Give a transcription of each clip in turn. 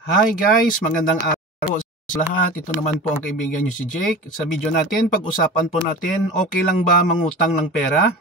Hi guys, magandang araw sa lahat. Ito naman po ang kaibigan nyo si Jake. Sa video natin, pag-usapan po natin, okay lang ba mangutang ng pera?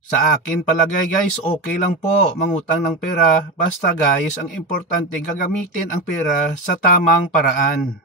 Sa akin palagay guys, okay lang po mangutang ng pera. Basta guys, ang importante gagamitin ang pera sa tamang paraan.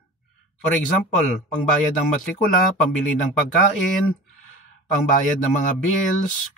For example, pangbayad ng matrikula, pambili ng pagkain, pangbayad ng mga bills,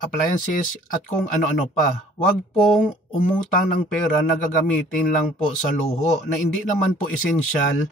appliances at kung ano-ano pa. Huwag pong umutang ng pera na gagamitin lang po sa luho na hindi naman po essential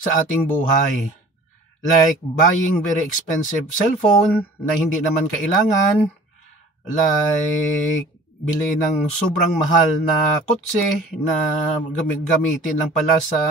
sa ating buhay. Like buying very expensive cellphone na hindi naman kailangan, like bili ng sobrang mahal na kotse na gamitin lang pala sa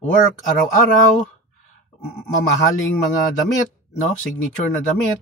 work araw-araw, mamahaling mga damit, no, signature na damit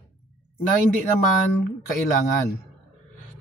na hindi naman kailangan.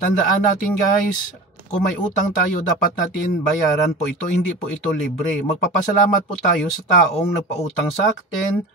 Tandaan natin guys, kung may utang tayo, dapat natin bayaran po ito. Hindi po ito libre. Magpapasalamat po tayo sa taong nagpautang sa atin,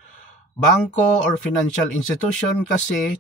bangko or financial institution, kasi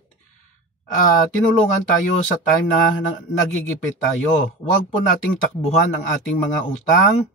tinulungan tayo sa time na nagigipit tayo. Huwag po nating takbuhan ang ating mga utang.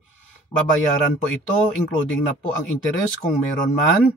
Babayaran po ito, including na po ang interest kung meron man.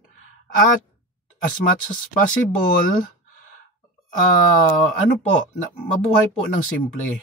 At as much as possible, mabuhay po ng simple.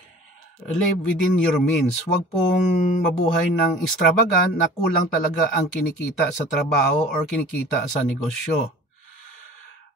Live within your means. Huwag pong mabuhay ng extravagant na kulang talaga ang kinikita sa trabaho or kinikita sa negosyo.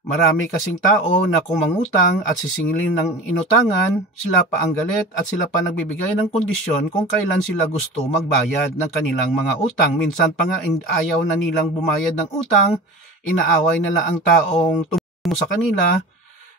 Marami kasing tao na kung mangutang at sisingilin ng inutangan, sila pa ang galit at sila pa nagbibigay ng kondisyon kung kailan sila gusto magbayad ng kanilang mga utang. Minsan pa nga ayaw na nilang bumayad ng utang, inaaway nila ang taong tumulong sa kanila.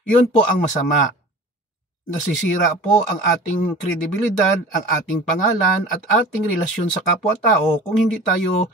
Yun po ang masama. Nasisira po ang ating kredibilidad, ang ating pangalan at ating relasyon sa kapwa-tao kung hindi tayo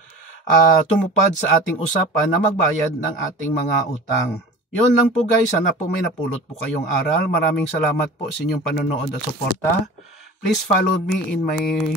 tumupad sa ating usapan na magbayad ng ating mga utang. Yun lang po guys, sana po may napulot po kayong aral. Maraming salamat po sa inyong panonood at suporta. Please follow me in my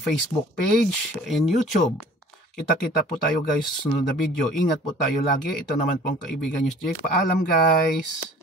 Facebook page and YouTube. Kita-kita po tayo guys sa sunod na video. Ingat po tayo lagi. Ito naman po ang kaibigan nyo si Jake. Paalam guys!